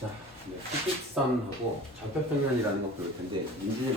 자, 수직선하고 좌표평면이라는 거 배울 텐데 민준이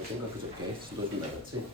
어젠가 그저께 지도 좀 나갔지?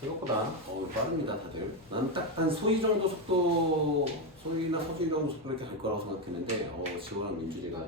생각보다 빠릅니다 다들. 난 딱 한 소희 정도 속도, 소희나 서준이 정도 속도 이렇게 갈 거라고 생각했는데 지호랑 민준이가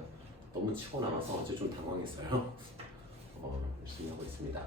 너무 치고 나가서 어제 좀 당황했어요. 열심히 하고 있습니다.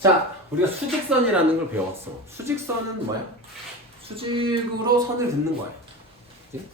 자, 우리가 수직선이라는 걸 배웠어. 수직선은 뭐야? 수직으로 선을 긋는 거야. 그치?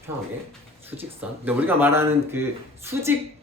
수평하게 수직선. 근데 우리가 말하는 그 수직의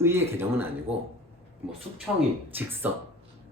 개념은 아니고 뭐 수평이 직선,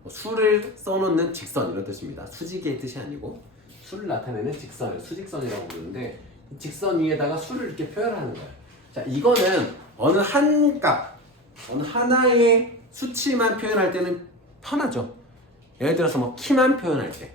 수를 써놓는 직선 이런 뜻입니다. 수직의 뜻이 아니고 수를 나타내는 직선을 수직선이라고 부르는데 직선 위에다가 수를 이렇게 표현하는 거야. 자, 이거는 어느 한 값, 어느 하나의 수치만 표현할 때는 편하죠. 예를 들어서 뭐 키만 표현할 때,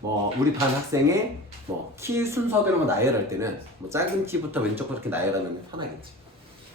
뭐 우리 반 학생의 뭐 키 순서대로 나열할 때는 뭐 작은 키부터 왼쪽부터 이렇게 나열하면 편하겠지.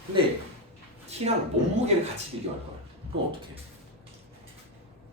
근데 키랑 몸무게를 같이 비교할 거야. 그럼 어떻게?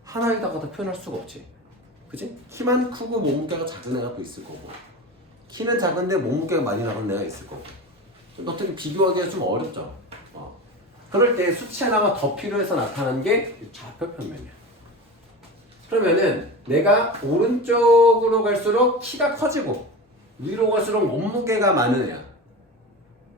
하나에다가 다 표현할 수가 없지. 그치? 키만 크고 몸무게가 작은 애가 또 있을 거고, 키는 작은데 몸무게가 많이 나가는 애가 있을 거고, 어떻게 비교하기가 좀 어렵죠. 그럴 때 수치 하나가 더 필요해서 나타나는 게 좌표평면이야. 그러면은 내가 오른쪽으로 갈수록 키가 커지고 위로 갈수록 몸무게가 많은 애야.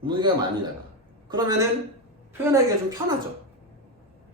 몸무게가 많이 나가. 그러면은 표현하기가 좀 편하죠.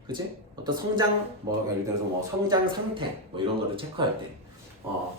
그치? 어떤 성장, 뭐 예를 들어서 뭐 성장 상태 뭐 이런 거를 체크할 때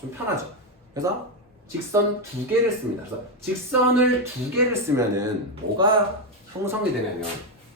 좀 편하죠. 그래서 직선 두 개를 씁니다. 그래서 직선을 두 개를 쓰면은 뭐가 형성이 되냐면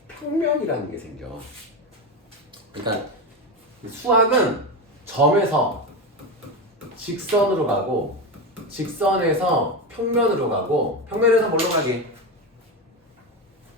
평면이라는 게 생겨. 그러니까 수학은 점에서 직선으로 가고 직선에서 평면으로 가고 평면에서 뭘로 가게?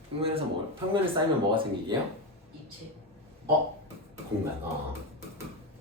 평면에서 평면에 쌓이면 뭐가 생기게요? 입체. 공간.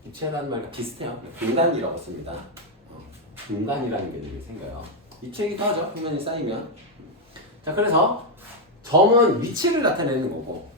입체라는 말과 비슷해요. 공간이라고 씁니다. 공간이라는 개념이 생겨요. 입체이기도 하죠. 평면이 쌓이면. 자, 그래서 점은 위치를 나타내는 거고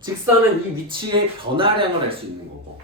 직선은 이 위치의 변화량을 알 수 있는 거고,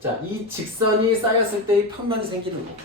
자, 이 직선이 쌓였을 때 이 평면이 생기는 거고,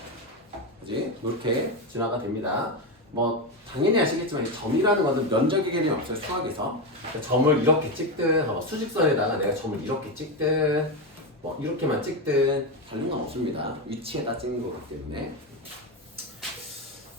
그지? 이렇게 진화가 됩니다. 뭐 당연히 아시겠지만 이 점이라는 것은 면적의 개념이 없어요. 수학에서 점을 이렇게 찍든 수직선에다가 내가 점을 이렇게 찍든 뭐 이렇게만 찍든 관련은 없습니다. 위치에다 찍는 거기 때문에.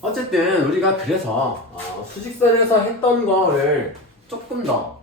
어쨌든 우리가 그래서 수직선에서 했던 거를 조금 더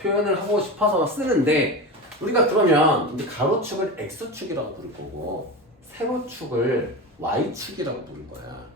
표현을 하고 싶어서 쓰는데, 우리가 그러면 이제 가로축을 x축이라고 부를 거고 세로축을 y축이라고 부를 거야.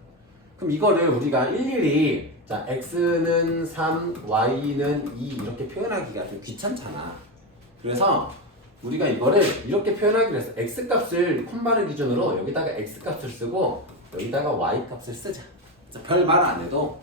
그럼 이거를 우리가 일일이 자 x는 3, y는 2 이렇게 표현하기가 좀 귀찮잖아. 그래서 우리가 이거를 이렇게 표현하기로 했어. x값을 콤마를 기준으로 여기다가 x값을 쓰고 여기다가 y값을 쓰자. 별 말 안 해도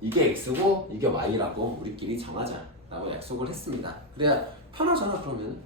이게 x고 이게 y라고 우리끼리 정하자 라고 약속을 했습니다. 그래야 편하잖아. 그러면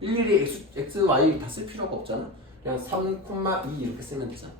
일일이 x, y 다 쓸 필요가 없잖아. 그냥 3,2 이렇게 쓰면 되잖아.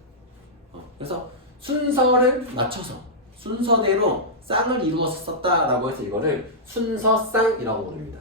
그래서 순서를 맞춰서 순서대로 쌍을 이루어서 썼다라고 해서 이거를 순서쌍이라고 부릅니다.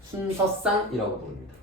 순서쌍이라고 부릅니다.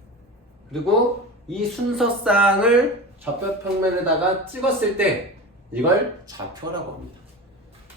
그리고 이 순서쌍을 좌표평면에다가 찍었을 때 이걸 좌표라고 합니다.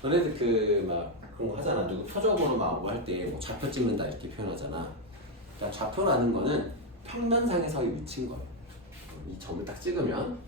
너네들 막 그런 거 하잖아. 누구 표적으로 막 뭐 할 때 뭐 좌표 찍는다 이렇게 표현하잖아. 그러니까 좌표라는 거는 평면상에서의 위치인 거예요. 이 점을 딱 찍으면.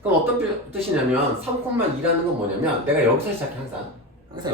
그럼 어떤 뜻이냐면 3,2라는 건 뭐냐면 내가 여기서 시작해. 항상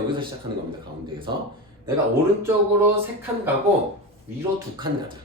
여기서 시작하는 겁니다. 가운데에서 내가 오른쪽으로 3칸 가고 위로 2칸 가자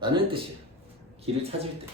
라는 뜻이에요. 길을 찾을 때.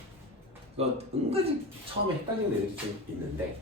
그거 은근히 처음에 헷갈리는 애들이 좀 있는데,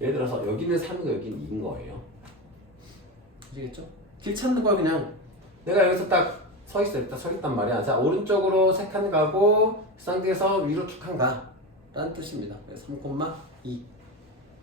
예를 들어서 여기는 3이고 여기는 2인 거예요. 아시겠죠? 길 찾는 거야. 그냥 내가 여기서 딱 서 있단 말이야. 자, 오른쪽으로 3칸 가고 그 상태에서 위로 2칸 가 라는 뜻입니다. 3,2.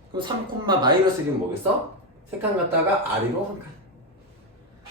그럼 3, 마이너스 1은 뭐겠어? 3칸 갔다가 아래로 1칸.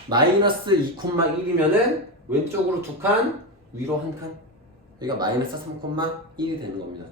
마이너스 2,1이면은 왼쪽으로 2칸, 위로 1칸. 여기가 마이너스 3,1이 되는 겁니다.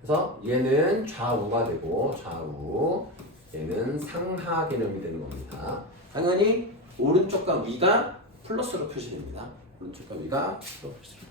그래서 얘는 좌우가 되고 좌우, 얘는 상하 개념이 되는 겁니다. 당연히 오른쪽과 위가 플러스로 표시됩니다. 오른쪽과 위가 플러스로 표시됩니다.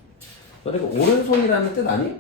너네가 오른손이라는 뜻 아니?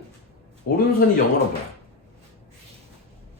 오른손이 영어로 뭐야?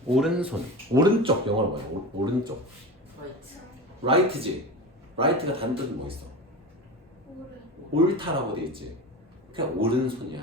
오른손. 오른쪽 영어로 뭐야? 오른쪽. right지. right가 다른 뜻은 뭐 있어? 옳다라고 돼 있지. 그냥 오른손이야.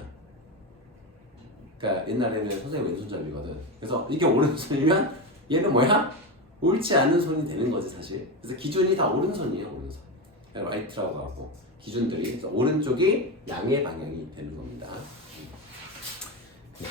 그러니까 옛날에는 선생님 왼손잡이거든. 그래서 이게 오른손이면 얘는 뭐야? 옳지 않은 손이 되는 거지 사실. 그래서 기준이 다 오른손이에요. 오른손. right라고 하고 기준들이. 그래서 오른쪽이 양의 방향이 되는 겁니다. 네.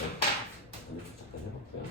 잠깐 해볼게요.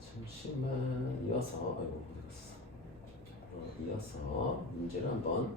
잠시만 이어서 아이고 이어서 문제를 한번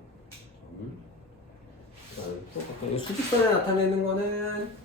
풀어볼게요. 수직선에 나타내는 거는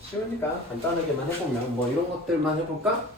쉬우니까 간단하게만 해보면 뭐 이런 것들만 해볼까?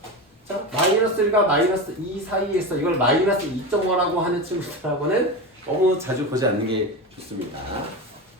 자, 마이너스 1과 마이너스 2 사이에 있어. 이걸 마이너스 2.5라고 하는 친구들하고는 너무 자주 보지 않는 게 좋습니다.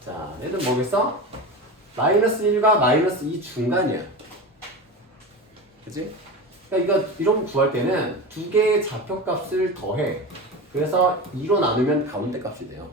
자, 얘는 뭐겠어? 마이너스 1과 마이너스 2 중간이야. 그치? 그러니까 이런 거 구할 때는 두 개의 좌표값을 더해. 그래서 2로 나누면 가운데 값이 돼요.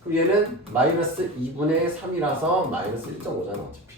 그럼 얘는 마이너스 2분의 3이라서 마이너스 1.5잖아 어차피.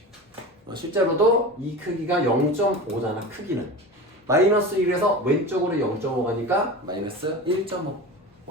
실제로도 이 크기가 0.5잖아 크기는. 마이너스 1에서 왼쪽으로 0.5 가니까 마이너스 1.5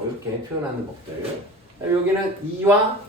이렇게 표현하는 법들. 여기는 2와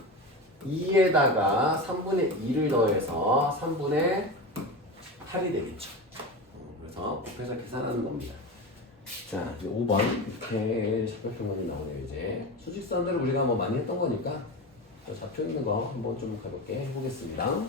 2에다가 3분의 2를 더해서 3분의 8이 되겠죠. 그래서 곱해서 계산하는 겁니다. 자, 이제 5번 이렇게 좌표평면이 나오네요. 이제 수직선들을 우리가 뭐 많이 했던 거니까 좌표 있는 거 한번 좀 가볍게 해보겠습니다.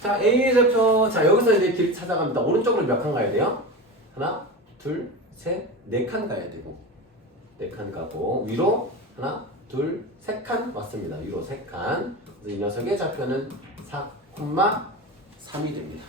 자, A의 좌표. 자, 여기서 이제 길 찾아갑니다. 오른쪽으로 몇 칸 가야 돼요? 하나, 둘, 셋, 네 칸 가야 되고, 네 칸 가고 위로 하나, 둘, 세 칸 왔습니다. 위로 세 칸. 그래서 이 녀석의 좌표는 4,3이 됩니다.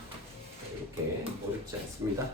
이렇게 어렵지 않습니다.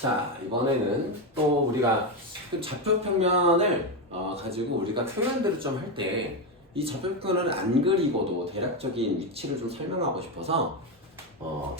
자, 이번에는 또 우리가 좌표 평면을 가지고 우리가 표현들을 좀 할 때 이 좌표 평면을 안 그리고도 대략적인 위치를 좀 설명하고 싶어서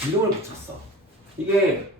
이름을 붙였어. 이게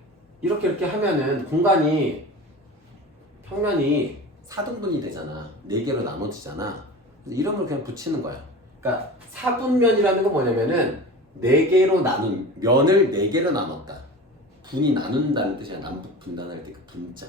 이렇게 하면은 공간이 평면이 4등분이 되잖아. 4개로 나눠지잖아. 그래서 이름을 그냥 붙이는 거야. 그러니까 4분면이라는 건 뭐냐면은 4개로 나눈 면을 4개로 나눴다. 분이 나눈다는 뜻이야. 남북 분단할 때 그 분자.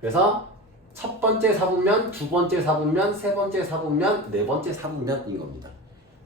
그래서 첫 번째 4분면, 두 번째 4분면, 세 번째 4분면, 네 번째 4분면인 겁니다.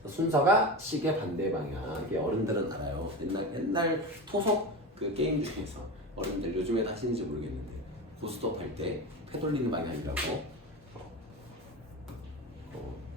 순서가 시계 반대 방향. 이게 어른들은 알아요. 옛날 토속 그 게임 중에서 어른들 요즘에 다 하시는지 모르겠는데 고스톱 할 때 패 돌리는 방향이라고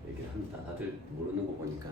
얘기를 합니다. 다들 모르는 거 보니까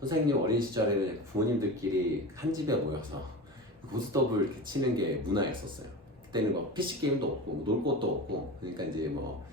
선생님 어린 시절에는 부모님들끼리 한 집에 모여서 고스톱을 이렇게 치는 게 문화였었어요. 그때는 뭐 PC 게임도 없고 놀 것도 없고 그러니까 이제 뭐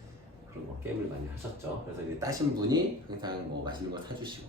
그런 거 게임을 많이 하셨죠. 그래서 이제 따신 분이 항상 뭐 맛있는 걸 사주시고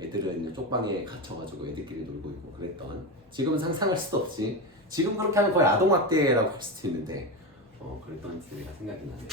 애들은 이제 쪽방에 갇혀가지고 애들끼리 놀고 있고 그랬던. 지금은 상상할 수도 없지. 지금 그렇게 하면 거의 아동학대라고 할 수도 있는데 그랬던 때가 생각이 나네요.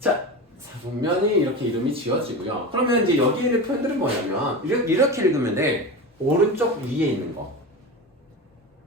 자, 사분면이 이렇게 이름이 지어지고요. 그러면 이제 여기 있는 표현들은 뭐냐면 이렇게 읽으면 돼. 오른쪽 위에 있는 거,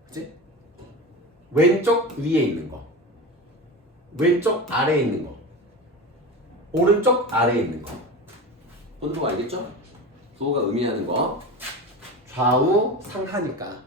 그치? 왼쪽 위에 있는 거, 왼쪽 아래에 있는 거, 오른쪽 아래에 있는 거. 어느 거 알겠죠? 부호가 의미하는 거. 좌우 상하니까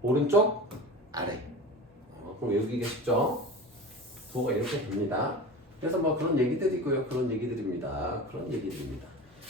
오른쪽 아래. 그럼 외우기가 쉽죠? 부호가 이렇게 됩니다. 그래서 뭐 그런 얘기들이 있고요. 그런 얘기들입니다. 그런 얘기들입니다.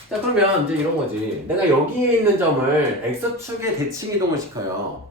자, 그러면 이제 이런 거지. 내가 여기에 있는 점을 X축에 대칭 이동을 시켜요.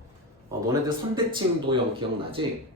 너네들 선대칭 도형 기억나지?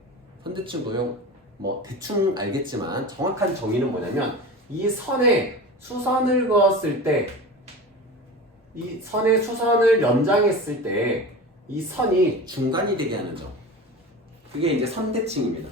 선대칭 도형 뭐 대충 알겠지만 정확한 정의는 뭐냐면 이 선에 수선을 그었을 때, 이 선에 수선을 연장했을 때 이 선이 중간이 되게 하는 점. 그게 이제 선대칭입니다.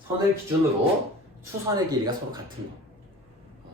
선을 기준으로 수선의 길이가 서로 같은 거.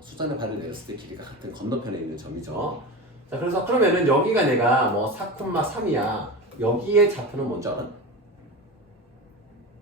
수선의 발을 내렸을 때 길이가 같은 건너편에 있는 점이죠. 자, 그래서 그러면은 여기가 내가 뭐 4,3이야. 여기에 좌표는 뭔지 알아?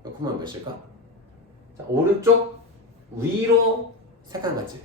몇 콤마 몇일까? 자, 오른쪽 위로 3칸 갔지.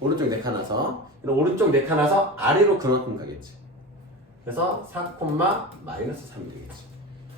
오른쪽 4칸 와서 오른쪽 4칸 와서 아래로 그만큼 가겠지. 그래서 4,-3이 되겠지.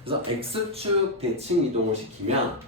그래서 X축 대칭 이동을 시키면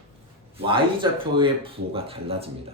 Y좌표의 부호가 달라집니다.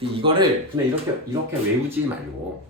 이거를 그냥 이렇게 외우지 말고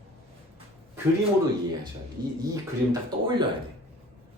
그림으로 이해하셔야 돼. 이 그림 딱 떠올려야 돼.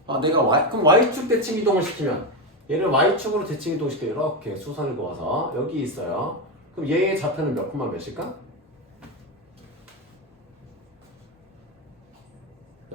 아, 내가 그럼 Y축 대칭 이동을 시키면 얘를 Y축으로 대칭 이동시켜. 이렇게 수선을 그어서 여기 있어요. 그럼 얘의 좌표는 몇 콤마 몇일까?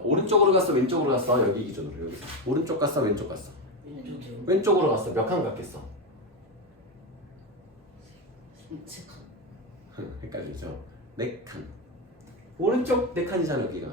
오른쪽으로 갔어, 왼쪽으로 갔어? 여기 기준으로 여기서 오른쪽 갔어, 왼쪽 갔어? 왼쪽으로 갔어. 몇 칸 갔겠어? 헷갈리죠? 4칸. 오른쪽 4칸이잖아 여기가.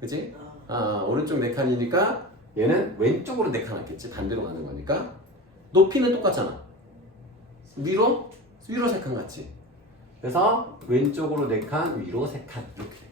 그치? 오른쪽 4칸이니까 얘는 왼쪽으로 4칸 왔겠지. 반대로 가는 거니까. 높이는 똑같잖아. 위로 3칸 같지. 그래서 왼쪽으로 4칸, 위로 3칸 이렇게 돼.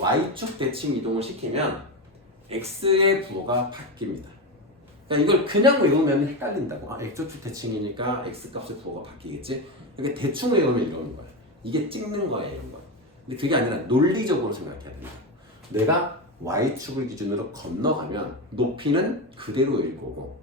Y축 대칭 이동을 시키면 X의 부호가 바뀝니다. 그러니까 이걸 그냥 외우면 헷갈린다고. X축 대칭이니까 X값의 부호가 바뀌겠지. 이렇게 대충 외우면 이러는 거야. 이게 찍는 거야, 이런 거야. 근데 그게 아니라 논리적으로 생각해야 된다. 내가 Y축을 기준으로 건너가면 높이는 그대로일 거고,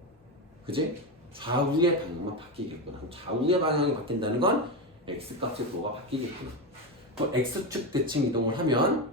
그지? 좌우의 방향만 바뀌겠구나. 좌우의 방향이 바뀐다는 건 X값의 부호가 바뀌겠구나. X축 대칭 이동을 하면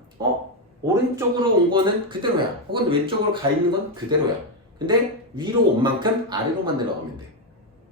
오른쪽으로 온 거는 그대로야. 혹은 왼쪽으로 가 있는 건 그대로야. 근데 위로 온 만큼 아래로만 내려가면 돼.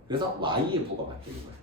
그래서 Y의 부호가 바뀌는 거야.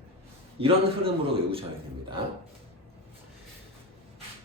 이런 흐름으로 외우셔야 됩니다.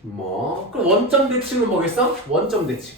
그럼 원점 대칭은 뭐겠어? 원점 대칭.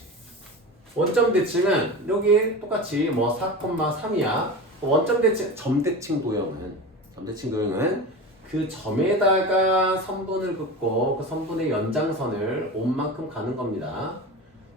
원점 대칭은 여기 똑같이 4,3이야. 원점 대칭, 점 대칭 도형은 그 점에다가 선분을 긋고 그 선분의 연장선을 온 만큼 가는 겁니다.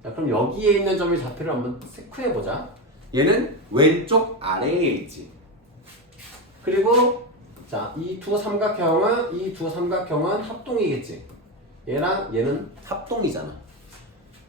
자, 그럼 여기에 있는 점의 좌표를 한번 체크해 보자. 얘는 왼쪽 아래에 있지. 그리고 자, 이 두 삼각형은 합동이겠지. 얘랑 얘는 합동이잖아.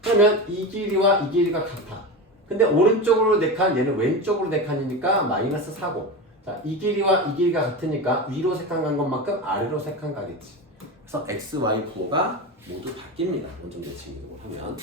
그러면 이 길이와 이 길이가 같아. 근데 오른쪽으로 4칸, 얘는 왼쪽으로 4칸이니까 마이너스 4고. 자, 이 길이와 이 길이가 같으니까 위로 3칸 간 것만큼 아래로 3칸 가겠지. 그래서 X, Y 부호가 모두 바뀝니다. 원점 대칭으로 하면.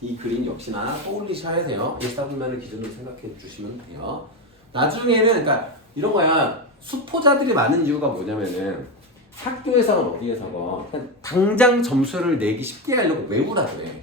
이 그림 역시나 떠올리셔야 돼요. 일사분면을 기준으로 생각해 주시면 돼요. 나중에는, 그러니까 이런 거야. 수포자들이 많은 이유가 뭐냐면은 학교에서는 어디에서건 당장 점수를 내기 쉽게 하려고 외우라 그래.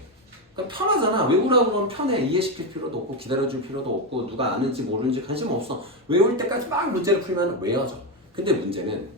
그러니까 편하잖아. 외우라고 그러면 편해. 이해시킬 필요도 없고 기다려줄 필요도 없고 누가 아는지 모르는지 관심 없어. 외울 때까지 막 문제를 풀면 외워져. 근데 문제는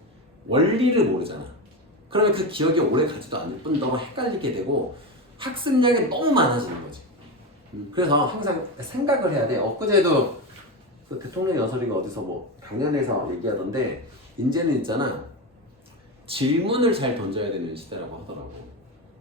원리를 모르잖아. 그러면 그 기억이 오래 가지도 않을 뿐더러 헷갈리게 되고 학습량이 너무 많아지는 거지. 그래서 항상 생각을 해야 돼. 엊그제도 그 대통령 여설이가 어디서 강연에서 얘기하던데 이제는 있잖아. 질문을 잘 던져야 되는 시대라고 하더라고.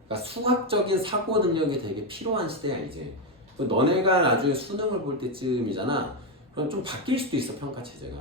그러니까 수학적인 사고 능력이 되게 필요한 시대야 이제. 너네가 나중에 수능을 볼 때쯤이잖아. 그럼 좀 바뀔 수도 있어 평가 체제가.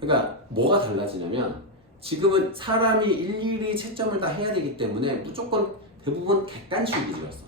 그러니까 뭐가 달라지냐면 지금은 사람이 일일이 채점을 다 해야 되기 때문에 무조건 대부분 객관식 위주였어.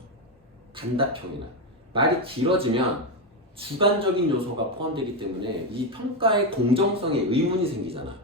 단답형이나 말이 길어지면 주관적인 요소가 포함되기 때문에 이 평가의 공정성에 의문이 생기잖아.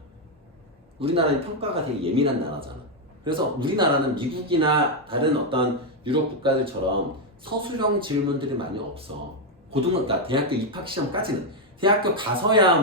우리나라는 평가가 되게 예민한 나라잖아. 그래서 우리나라는 미국이나 다른 어떤 유럽 국가들처럼 서술형 질문들이 많이 없어. 그러니까 대학교 입학 시험까지는 대학교 가서야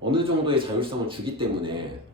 어느 정도의 자율성을 주기 때문에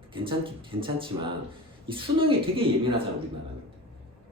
괜찮지만 이 수능이 되게 예민하잖아 우리나라는.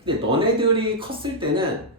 근데 너네들이 컸을 때는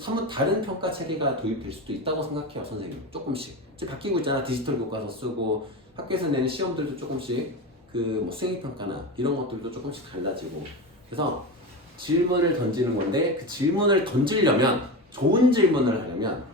한번 다른 평가 체계가 도입될 수도 있다고 생각해요 선생님. 조금씩 이제 바뀌고 있잖아. 디지털 교과서 쓰고 학교에서 내는 시험들도 조금씩 수행평가나 이런 것들도 조금씩 달라지고. 그래서 질문을 던지는 건데 그 질문을 던지려면 좋은 질문을 하려면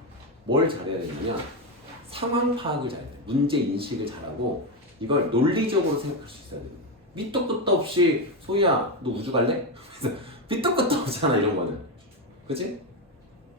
뭘 잘해야 되냐면 상황 파악을 잘해야 돼. 문제 인식을 잘하고 이걸 논리적으로 생각할 수 있어야 돼. 밑도 끝도 없이 소희야 너 우주 갈래? 그래서 밑도 끝도 없잖아 이런 거는. 그치?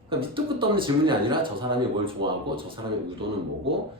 그러니까 밑도 끝도 없는 질문이 아니라 저 사람이 뭘 좋아하고 저 사람의 의도는 뭐고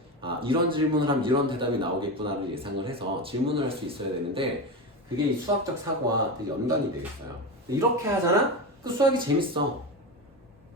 이런 질문을 하면 이런 대답이 나오겠구나를 예상을 해서 질문을 할 수 있어야 되는데 그게 이 수학적 사고와 되게 연관이 되어 있어요. 이렇게 하잖아? 그 수학이 재밌어.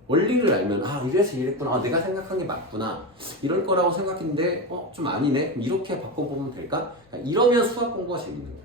원리를 알면 이래서 이랬구나. 내가 생각한 게 맞구나. 이럴 거라고 생각했는데 좀 아니네. 그럼 이렇게 바꿔보면 될까? 그러니까 이러면 수학 공부가 재밌는 거야.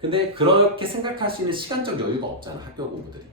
근데 그렇게 생각할 수 있는 시간적 여유가 없잖아 학교 공부들이.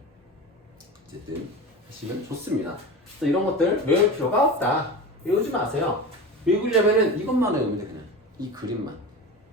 어쨌든 하시면 좋습니다. 그래서 이런 것들 외울 필요가 없다. 외우지 마세요. 외우려면은 이것만 외우면 돼. 그냥 이 그림만.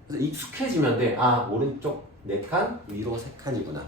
그래서 익숙해지면 돼. 오른쪽 4칸 위로 3칸이구나.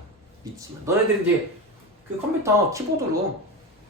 있지만 너네들 이제 그 컴퓨터 키보드로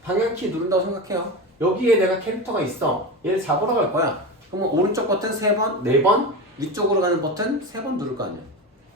방향키 누른다고 생각해요. 여기에 내가 캐릭터가 있어. 얘를 잡으러 갈 거야. 그러면 오른쪽 버튼 3번, 4번, 위쪽으로 가는 버튼 3번 누를 거 아니야.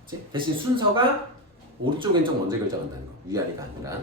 그치? 대신 순서가 오른쪽 왼쪽 먼저 결정한다는 거. 위아래가 아니라.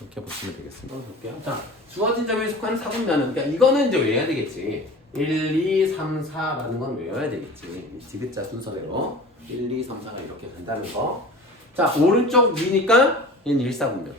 이렇게 보시면 되겠습니다. 볼게요. 자, 주어진 점에 속하는 사분자는, 그러니까 이거는 이제 외워야 되겠지. 1, 2, 3, 4라는 건 외워야 되겠지. 디귿자 순서대로 1, 2, 3, 4가 이렇게 간다는 거. 자, 오른쪽 위니까 얘는 일사분면.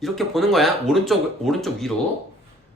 이렇게 보는 거야. 오른쪽 위로.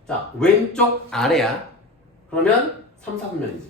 자, 왼쪽 아래야. 그러면 3, 4분면이지.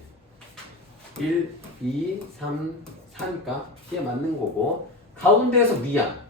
1, 2, 3, 4니까 뒤에 맞는 거고. 가운데에서 위야.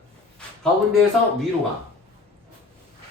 가운데에서 위로 가.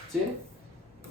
그치?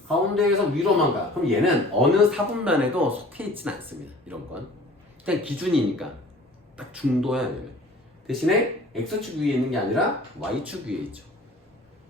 가운데에서 위로만 가. 그럼 얘는 어느 사분면에도 속해 있지는 않습니다. 이런 건. 그냥 기준이니까. 딱 중도야, 얘는. 대신에 X축 위에 있는 게 아니라 Y축 위에 있죠.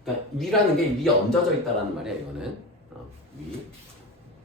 그러니까 위라는 게 위에 얹어져 있다라는 말이야, 이거는. 위.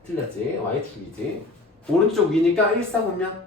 틀렸지? Y축이지. 오른쪽 위니까 1, 4분면.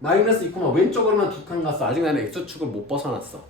마이너스 2, 왼쪽으로만 두 칸 갔어. 아직 나는 X축을 못 벗어났어.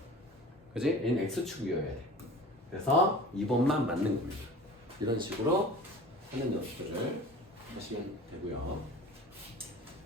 그지? 얘는 X축이어야 돼. 그래서 2번만 맞는 겁니다. 이런 식으로 하는 연습들을 하시면 되고요.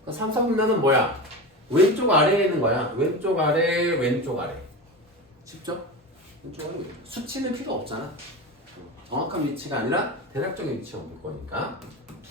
3, 4분면은 뭐야? 왼쪽 아래에 있는 거야. 왼쪽 아래, 왼쪽 아래. 쉽죠? 왼쪽 아래, 왼쪽. 수치는 필요 없잖아. 정확한 위치가 아니라 대략적인 위치가 올 거니까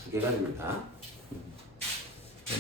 두 개가 됩니다.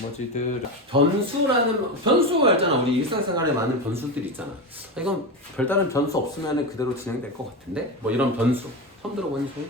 나머지들 변수가 알잖아. 우리 일상생활에 많은 변수들이 있잖아. 이건 별다른 변수 없으면 그대로 진행될 것 같은데 뭐 이런 변수 처음 들어보니 소리?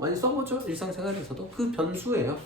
많이 써보죠. 일상생활에서도 그 변수예요.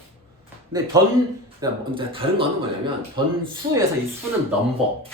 근데 그러니까 다른 거는 뭐냐면 변수에서 이 수는 넘버.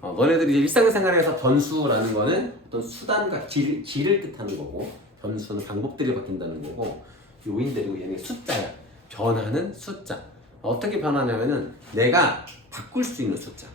너네들이 이제 일상생활에서 변수라는 거는 어떤 수단과 길을 뜻하는 거고, 변수는 방법들이 바뀐다는 거고, 요인대로 얘는 숫자야. 변하는 숫자. 어떻게 변하냐면은 내가 바꿀 수 있는 숫자.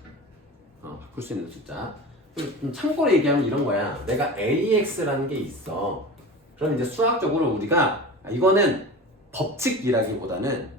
바꿀 수 있는 숫자. 참고로 얘기하면 이런 거야. 내가 AX라는 게 있어. 그럼 이제 수학적으로 우리가 이거는 법칙이라기보다는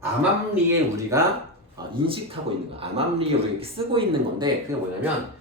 암암리에 우리가 인식하고 있는 거. 암암리에 우리가 이렇게 쓰고 있는 건데 그게 뭐냐면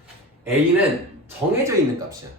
A는 정해져 있는 값이야.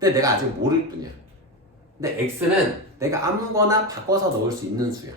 근데 내가 아직 모를 뿐이야. 근데 X는 내가 아무거나 바꿔서 넣을 수 있는 수야.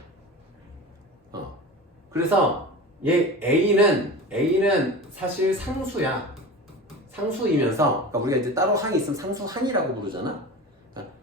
그래서 얘 A는 사실 상수야. 상수이면서 그러니까 우리가 이제 따로 항이 있으면 상수항이라고 부르잖아.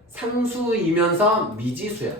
상수이면서 미지수야.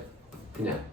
그냥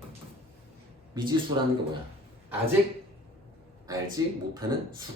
미지수라는 게 뭐야? 아직 알지 못하는 수.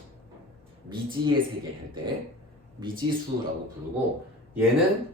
미지의 세계 할 때 미지수라고 부르고 얘는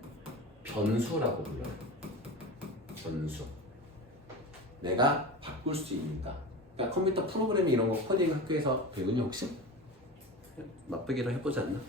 변수라고 불러요. 변수. 내가 바꿀 수 있는다. 그러니까 컴퓨터 프로그래밍 이런 거 코딩 학교에서 배우니 혹시? 맛보기로 해보지 않나?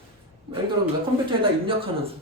예를 들어 내가 컴퓨터에다 입력하는 수.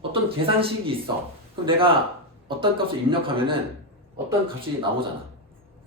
어떤 계산식이 있어. 그럼 내가 어떤 값을 입력하면은 어떤 값이 나오잖아.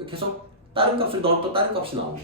계속 다른 값을 넣으면 또 다른 값이 나오고.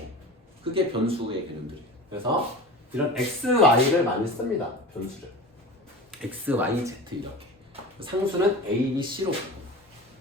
그게 변수의 개념들이에요. 그래서 이런 x, y를 많이 씁니다. 변수를. x, y, z 이렇게. 상수는 a, b, c로 보고.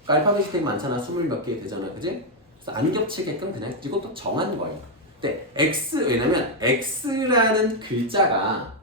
그러니까 알파벳이 되게 많잖아. 20몇 개 되잖아. 그지? 그래서 안 겹치게끔 그냥 이것도 정한 거예요. 근데 x, 왜냐면 x라는 글자가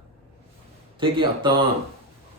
되게 어떤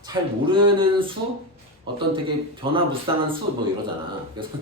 잘 모르는 수, 어떤 되게 변화무쌍한 수 뭐 이러잖아. 그래서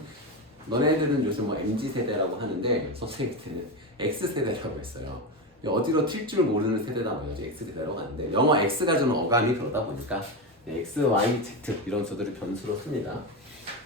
너네들은 요즘 뭐 MZ세대라고 하는데 선생님한테는 X세대라고 했어요. 어디로 튈 줄 모르는 세대다 뭐지 X세대라고 하는데 영어 X가 주는 어감이 그러다 보니까 X, Y, Z 이런 수들을 변수로 씁니다.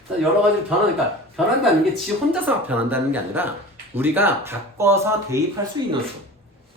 여러 가지로 변하니까 변한다는 게 지 혼자서 변한다는 게 아니라 우리가 바꿔서 대입할 수 있는 수.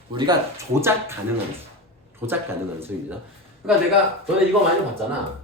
우리가 조작 가능한 수. 조작 가능한 수입니다. 그러니까 내가 너네 이거 많이 봤잖아.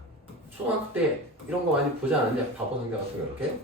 초등학교 때 이런 거 많이 보지 않았냐? 바보 상자 같은 거 이렇게.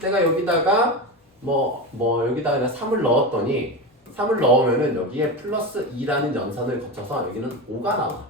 내가 여기다가 여기다가 3을 넣었더니 3을 넣으면은 여기에 플러스 2라는 연산을 거쳐서 여기는 5가 나와.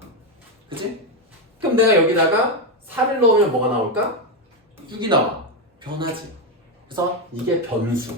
그치? 그럼 내가 여기다가 4를 넣으면 뭐가 나올까? 6이 나와. 변하지. 그래서 이게 변수.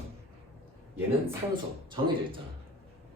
얘는 상수. 정해져 있잖아.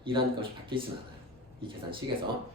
2라는 값이 바뀌진 않아요. 이 계산식에서.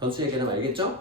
변수의 개념 알겠죠?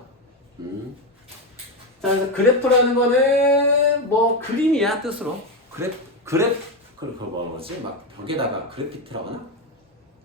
자, 그래서 그래프라는 거는 뭐 그림이야 뜻으로. 그걸 뭐라 그러지? 막 벽에다가 그래피티라고 하나?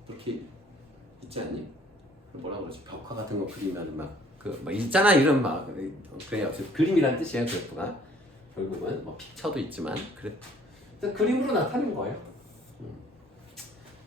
그렇게 있지 않니? 뭐라 그러지? 벽화 같은 거 그리면 막 뭐 있잖아 이름 막 그래요. 그림이란 뜻이에요. 그래프가 결국은 뭐 픽처도 있지만 그림으로 나타낸 거예요.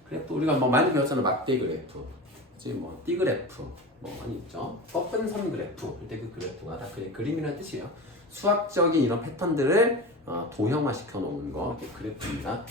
그래프 우리가 뭐 많이 배웠잖아. 막대 그래프, 그치? 뭐 띠그래프 뭐 많이 있죠. 꺾은 선 그래프 그때 그 그래프가 다 그냥 그림이란 뜻이에요. 수학적인 이런 패턴들을 도형화 시켜 놓은 거 이게 그래프입니다.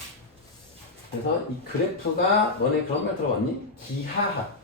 그래서 이 그래프가 너네 그런 말 들어봤니? 기하학.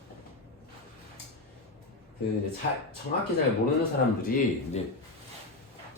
이제 정확히 잘 모르는 사람들이 이제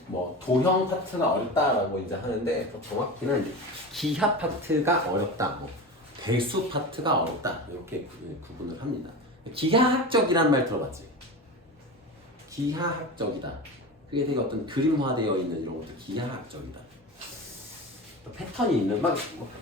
뭐 도형 파트가 어렵다라고 이제 하는데 정확히는 이제 기하 파트가 어렵다, 뭐 대수 파트가 어렵다 이렇게 구분을 합니다. 기하학적이란 말 들어봤지? 기하학적이다. 그게 되게 어떤 그림화되어 있는 이런 것도 기하학적이다. 패턴이 있는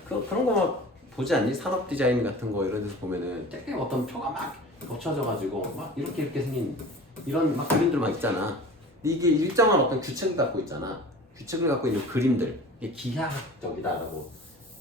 그런 거 막 보지 않니? 산업 디자인 같은 거 이런 데서 보면은 되게 어떤 표가 막 거쳐져 가지고 막 이렇게 생긴 이런 막 그림들 막 있잖아. 이게 일정한 어떤 규칙을 갖고 있잖아. 규칙을 갖고 있는 그림들 이게 기하학적이다라고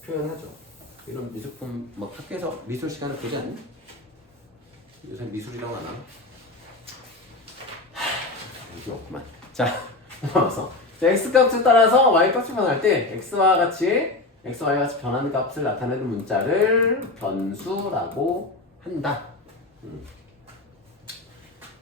표현하죠. 이런 미술품 막 학교에서 미술 시간을 보지 않니? 요새 미술이라고 하나? 여기 없구만. 자, 넘어가서 x값을 따라서 y값을 변할 때 x와 y가 같이 변하는 값을 나타내는 문자를 변수라고 한다.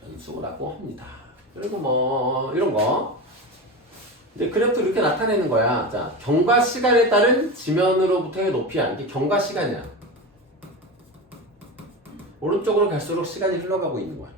변수라고 합니다. 그리고 뭐 이런 거 이제 그래프 이렇게 나타내는 거야. 자, 경과 시간에 따른 지면으로부터의 높이야. 이게 경과 시간이야. 오른쪽으로 갈수록 시간이 흘러가고 있는 거야.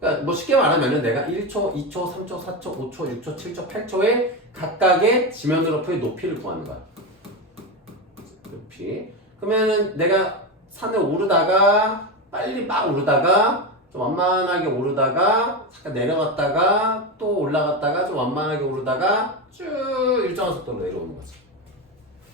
그러니까 뭐 쉽게 말하면은 내가 1초, 2초, 3초, 4초, 5초, 6초, 7초, 8초의 각각의 지면으로부터의 높이를 구하는 거야. 높이. 그러면은 내가 산을 오르다가 빨리 막 오르다가 좀 완만하게 오르다가 잠깐 내려갔다가 또 올라갔다가 좀 완만하게 오르다가 쭉 일정한 속도로 내려오는 거지.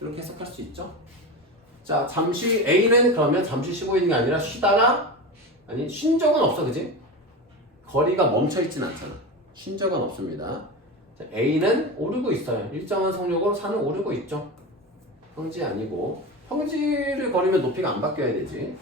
이렇게 해석할 수 있죠. 자, 잠시 A는 그러면 잠시 쉬고 있는 게 아니라 쉬다가 아니 쉰 적은 없어, 그지? 거리가 멈춰 있진 않잖아. 쉰 적은 없습니다. 자, A는 오르고 있어요. 일정한 속력으로 산을 오르고 있죠. 평지 아니고 평지를 걸으면 높이가 안 바뀌어야 되지.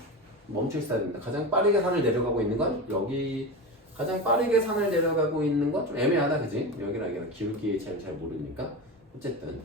멈춰 있어야 됩니다. 가장 빠르게 산을 내려가고 있는 건 여기 가장 빠르게 산을 내려가고 있는 건 좀 애매하다, 그지? 여기랑 여기랑 기울기의 차이를 잘 모르니까 어쨌든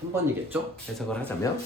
3번이겠죠? 해석을 하자면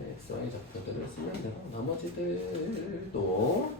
XY 좌표들을 쓰면 되고 나머지들도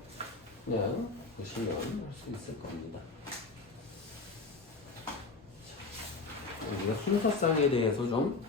그냥 보시면 할 수 있을 겁니다. 우리가 순서쌍에 대해서 좀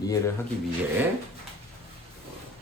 이해를 하기 위해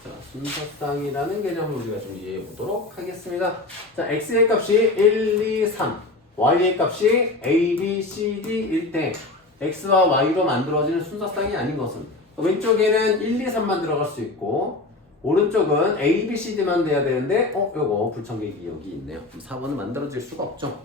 자, 순서쌍이라는 개념을 우리가 좀 이해해 보도록 하겠습니다. 자, x의 값이 1, 2, 3, y의 값이 a, b, c, d일 때 x와 y로 만들어지는 순서쌍이 아닌 것은 왼쪽에는 1, 2, 3만 들어갈 수 있고 오른쪽은 a, b, c, d만 돼야 되는데 요거 불청객이 여기 있네요. 그럼 4번은 만들어질 수가 없죠.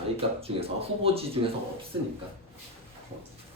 y 값 중에서 후보지 중에서 없으니까.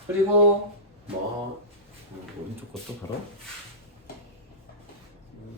그리고 뭐 오른쪽 것도 바로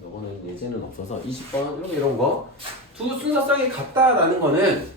이거는 예제는 없어서 20번 이런 거 두 순서쌍이 같다라는 거는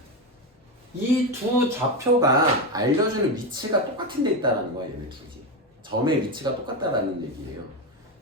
이 두 좌표가 알려주는 위치가 똑같은 데 있다라는 거야. 얘네 둘이 점의 위치가 똑같다라는 얘기예요.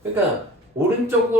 그러니까 오른쪽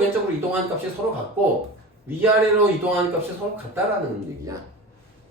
왼쪽으로 이동하는 값이 서로 같고 위아래로 이동하는 값이 서로 같다라는 얘기야.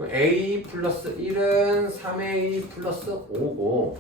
a 플러스 1은 3a 플러스 5고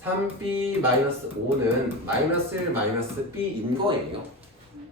3b 마이너스 5는 마이너스 1 마이너스 b인 거예요.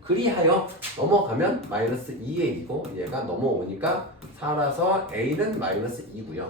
그리하여 넘어가면 마이너스 2a이고 얘가 넘어오니까 4라서 a는 마이너스 2고요.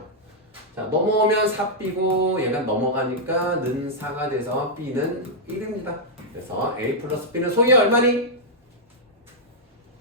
자, 넘어오면 4b고 얘가 넘어가니까 는 4가 돼서 b는 1입니다. 그래서 a 플러스 b는 소위 얼마니?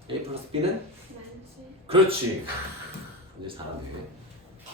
a 플러스 b는? 그렇지. 이제 잘하네.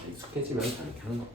익숙해지면 이렇게 하는 거.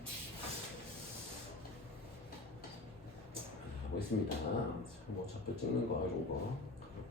하고 있습니다. 뭐 좌표 찍는 거 이런 거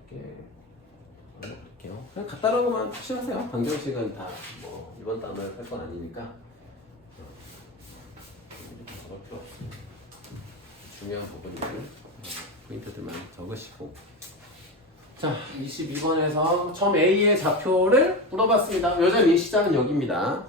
이렇게 해볼게요. 그냥 간단하고만 푸시하세요. 방정식은 다 뭐 이번 단어를 할 건 아니니까 적을 필요 없습니다. 중요한 부분들 포인트들만 적으시고. 자, 22번에서 점 A의 좌표를 물어봤습니다. 여전히 시작은 여기입니다.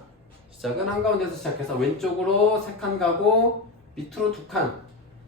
시작은 한가운데서 시작해서 왼쪽으로 3칸 가고 밑으로 2칸,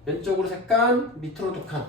왼쪽으로 3칸, 밑으로 2칸.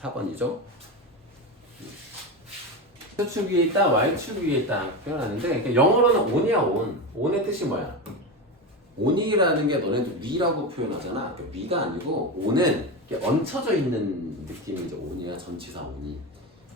4번이죠. x축 위에 있다, y축 위에 있다 표현하는데 영어로는 on이야 on. on의 뜻이 뭐야? on이라는 게 너네들 위라고 표현하잖아. 그러니까 위가 아니고 on은 이렇게 얹혀져 있는 느낌이 이제 on이야. 전치사 on이.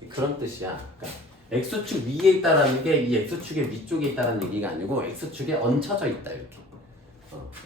그런 뜻이야. 그러니까 x축 위에 있다라는 게 이 x축의 위쪽에 있다라는 얘기가 아니고 x축에 얹혀져 있다 이렇게.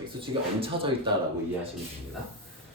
x축에 얹혀져 있다라고 이해하시면 됩니다.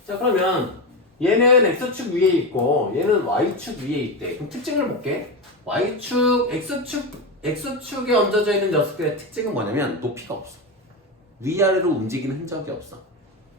자 그러면 얘는 x축 위에 있고 얘는 y축 위에 있대. 그럼 특징을 볼게. y축, x축에 얹어져 있는 녀석들의 특징은 뭐냐면 높이가 없어. 위아래로 움직이는 흔적이 없어.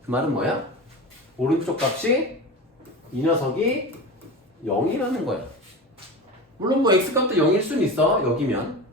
그 말은 뭐야? 오른쪽 값이 이 녀석이 0이라는 거야. 물론 뭐 x값도 0일 수는 있어. 여기면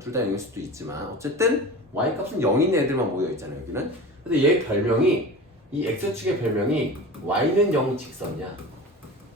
둘 다 0일 수도 있지만 어쨌든 y값은 0인 애들만 모여있잖아 여기는. 근데 얘 별명이 이 x축의 별명이 y는 0 직선이야.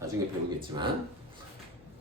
나중에 배우겠지만.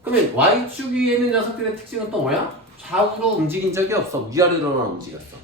그러면 y축 위에 있는 녀석들의 특징은 또 뭐야? 좌우로 움직인 적이 없어. 위아래로만 움직였어.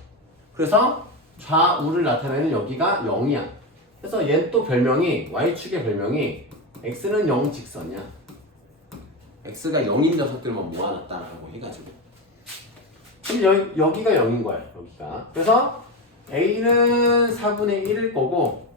그래서 좌우를 나타내는 여기가 0이야. 그래서 얘는 또 별명이 y축의 별명이 x는 0 직선이야. x가 0인 녀석들만 모아놨다라고 해가지고. 그럼 여기가 0인 거야. 여기가. 그래서 a는 4분의 1일 거고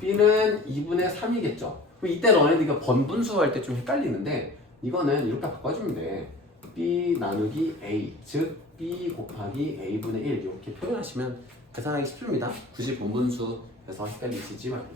b는 2분의 3이겠죠. 그럼 이때 너네들 이거 번분수 할 때 좀 헷갈리는데 이거는 이렇게 바꿔주면 돼. b 나누기 a 즉 b 곱하기 a분의 1 이렇게 표현하시면 계산하기 쉽습니다. 굳이 번분수에서 헷갈리시지 말고.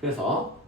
그래서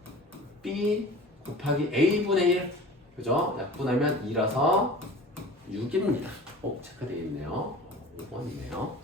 b 곱하기 a분의 1 그죠? 약분하면 2라서 6입니다. 체크되어 있네요. 5번이네요.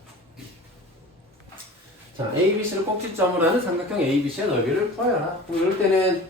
자, ABC를 꼭지점으로 하는 삼각형 ABC의 넓이를 구하여라. 그럼 이럴 때는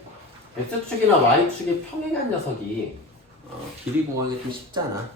X축이나 Y축이 평행한 녀석이 길이 구하기 좀 쉽잖아.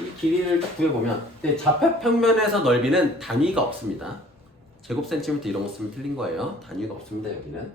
이 길이를 딱 구해보면 좌표평면에서 넓이는 단위가 없습니다. 제곱센티미터 이런 거 쓰면 틀린 거예요. 단위가 없습니다. 여기는.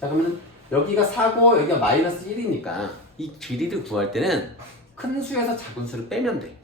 자 그러면 여기가 4고 여기가 마이너스 1이니까 이 길이를 구할 때는 큰 수에서 작은 수를 빼면 돼.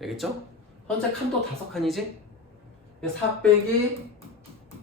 알겠죠? 현재 칸도 5칸이지? 4 빼기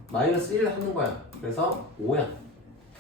마이너스 1 하는 거야. 그래서 5야.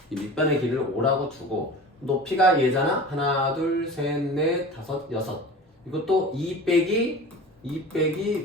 이 밑변의 길이를 5라고 두고 높이가 얘잖아. 하나, 둘, 셋, 넷, 다섯, 여섯. 이것도 2 빼기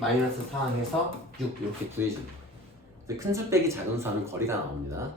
마이너스 4 해서 6 이렇게 구해지는 거야. 큰 수 빼기 작은 수 하는 거리가 나옵니다.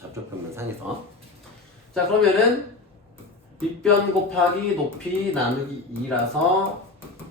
좌표평면 상에서. 자 그러면은 밑변 곱하기 높이 나누기 2라서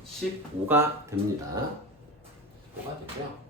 15가 됩니다. 15가 되고요.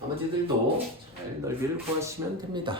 나머지들도 잘 넓이를 구하시면 됩니다.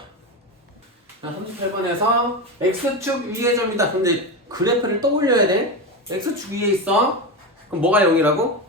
자, 38번에서 x축 위의 점이다. 근데 그래프를 떠올려야 돼. x축 위에 있어. 그럼 뭐가 0이라고?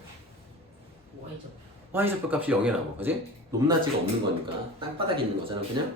y좌표 값이 0이라고. 그지? 높낮이가 없는 거니까 땅바닥에 있는 거잖아 그냥.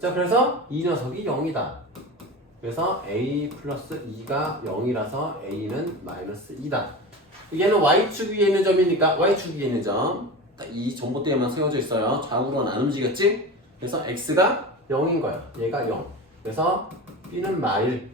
자 그래서 이 녀석이 0이다. 그래서 a 플러스 2가 0이라서 a는 마이너스 2다. 얘는 y축 위에 있는 점이니까 y축 위에 있는 점. 이 전봇대에만 세워져 있어요. 좌우로는 안 움직였지? 그래서 x가 0인 거야. 얘가 0. 그래서 b는 마일.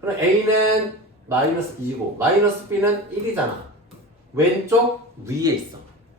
그럼 a는 마이너스 2고 마이너스 b는 1이잖아. 왼쪽 위에 있어.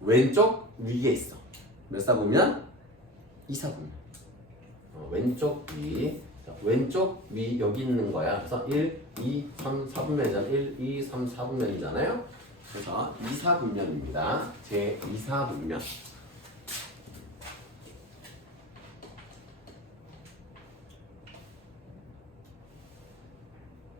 왼쪽 위에 있어. 몇 사분면? 2사분면. 왼쪽 위. 왼쪽 위 여기 있는 거야. 그래서 1, 2, 3, 4분면이잖아. 1, 2, 3, 4분면이잖아요. 그래서 2사분면입니다. 제 2사분면.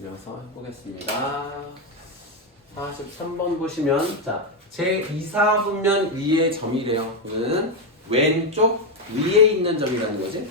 이어서 해보겠습니다. 43번 보시면 제 2사분면 위의 점이래요. 그는 왼쪽 위에 있는 점이라는 거지.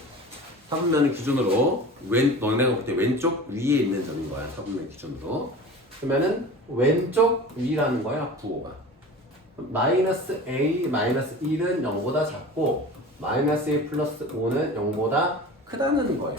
사분면을 기준으로 너네가 볼 때 왼쪽 위에 있는 점인 거야. 사분면 기준으로. 그러면은 왼쪽 위라는 거야. 부호가. 마이너스 a 마이너스 1은 0보다 작고 마이너스 a 플러스 5는 0보다 크다는 거예요.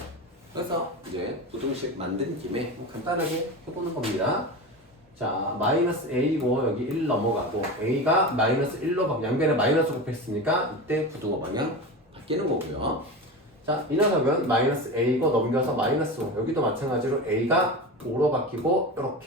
그래서 이제 부등식 만든 김에 간단하게 해보는 겁니다. 자, 마이너스 a고 여기 1 넘어가고 a가 마이너스 1로 양변에 마이너스 곱했으니까 이때 부등호 방향 바뀌는 거고요. 자, 이 녀석은 마이너스 a고 넘겨서 마이너스 5. 여기도 마찬가지로 a가 5로 바뀌고 이렇게.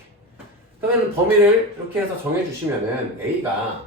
그러면 범위를 이렇게 해서 정해주시면은 a가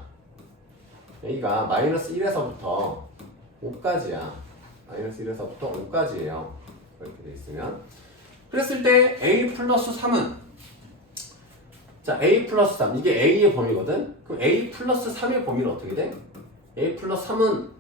마이너스 1에서부터 5까지야. 마이너스 1에서부터 5까지예요. 이렇게 돼 있으면. 그랬을 때 a 플러스 3은 자 a 플러스 3 이게 a의 범위거든. 그럼 a 플러스 3의 범위는 어떻게 돼? a 플러스 3은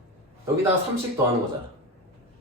여기다가 3씩 더하는 거잖아.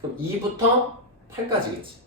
그럼 2부터 8까지겠지.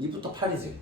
2부터 8이지.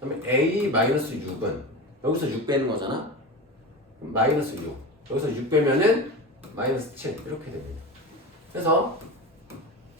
그다음에 a 마이너스 6은 여기서 6 빼는 거잖아. 그럼 마이너스 6. 여기서 6 빼면은 마이너스 7 이렇게 됩니다. 그래서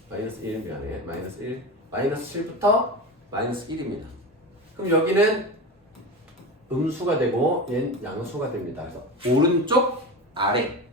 마이너스 1 미안해. 마이너스 1. 마이너스 7부터 마이너스 1입니다. 그럼 여기는 음수가 되고 얘는 양수가 됩니다. 그래서 오른쪽 아래.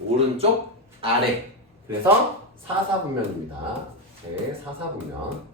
오른쪽 아래. 그래서 사사분면입니다. 네, 사사분면.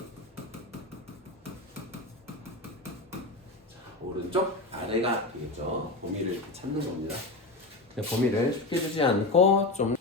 자, 오른쪽 아래가 되겠죠. 범위를 이렇게 찾는 겁니다. 범위를 쉽게 주지 않고 좀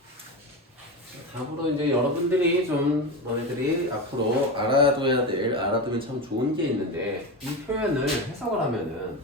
다음으로 이제 여러분들이 좀 너네들이 앞으로 알아둬야 될 알아두면 참 좋은 게 있는데 이 표현을 해석을 하면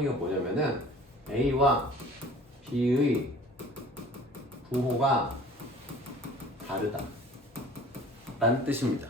이게 뭐냐면은 A와 B의 부호가 다르다 라는 뜻입니다.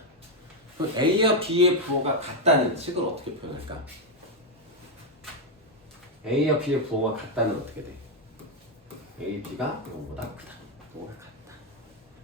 그럼 A와 B의 부호가 같다는 식을 어떻게 표현할까? A와 B의 부호가 같다는 어떻게 돼? A, B가 0보다 크다. 부호가 같다.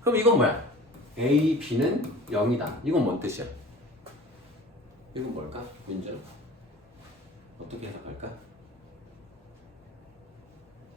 그럼 이건 뭐야? A, B는 0이다. 이건 뭔 뜻이야? 이건 뭘까? 문제는 어떻게 해석할까?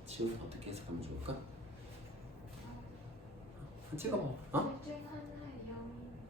지금 어떻게 해석하면 좋을까? 찍어봐.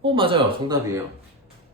어? 맞아요. 정답이에요.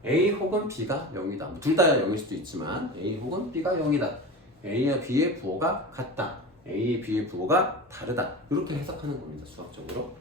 A 혹은 B가 0이다. 둘 다 0일 수도 있지만 A 혹은 B가 0이다. A와 B의 부호가 같다. A, B의 부호가 다르다. 이렇게 해석하는 겁니다. 수학적으로.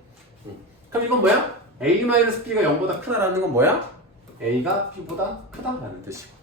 그럼 이건 뭐야? A-B가 0보다 크다라는 건 뭐야? A가 B보다 크다라는 뜻이고.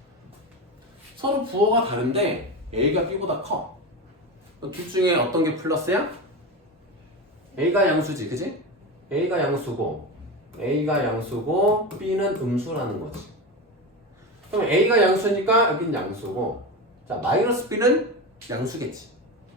서로 부호가 다른데 A가 B보다 커. 둘 중에 어떤 게 플러스야? A가 양수지, 그지? A가 양수고 B는 음수라는 거지. 그럼 A가 양수니까 여긴 양수고, 자 마이너스 B는 양수겠지.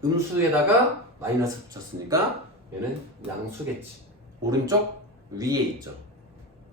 음수에다가 마이너스 붙였으니까 얘는 양수겠지. 오른쪽 위에 있죠.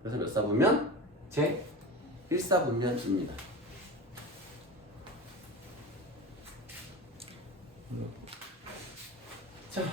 그래서 몇 사분면? 제 1사분면입니다. 자,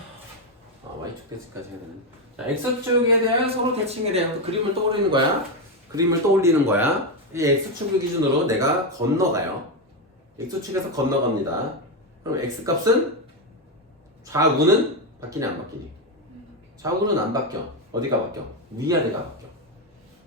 Y축 대칭까지 해야 되네. 자, X축에 대한 서로 대칭에 대한 그림을 떠올리는 거야. 이 X축을 기준으로 내가 건너가요. X축에서 건너갑니다. 그럼 X값은 좌우는 바뀌니 안 바뀌니? 좌우는 안 바뀌어. 어디가 바뀌어? 위아래가 바뀌어.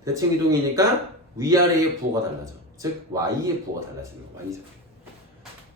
대칭 이동이니까 위아래의 부호가 달라져. 즉 Y의 부호가 달라지는 거. Y죠.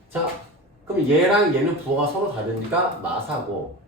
자, 그럼 얘랑 얘는 부호가 서로 다르니까 마사고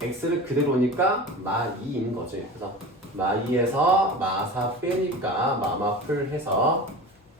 X를 그대로니까 마2인 거지. 그래서 마2에서 마사 빼니까 마마풀 해서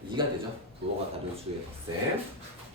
2가 되죠. 부호가 다른 수의 덧셈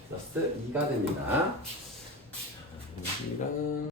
플러스 2가 됩니다. 자,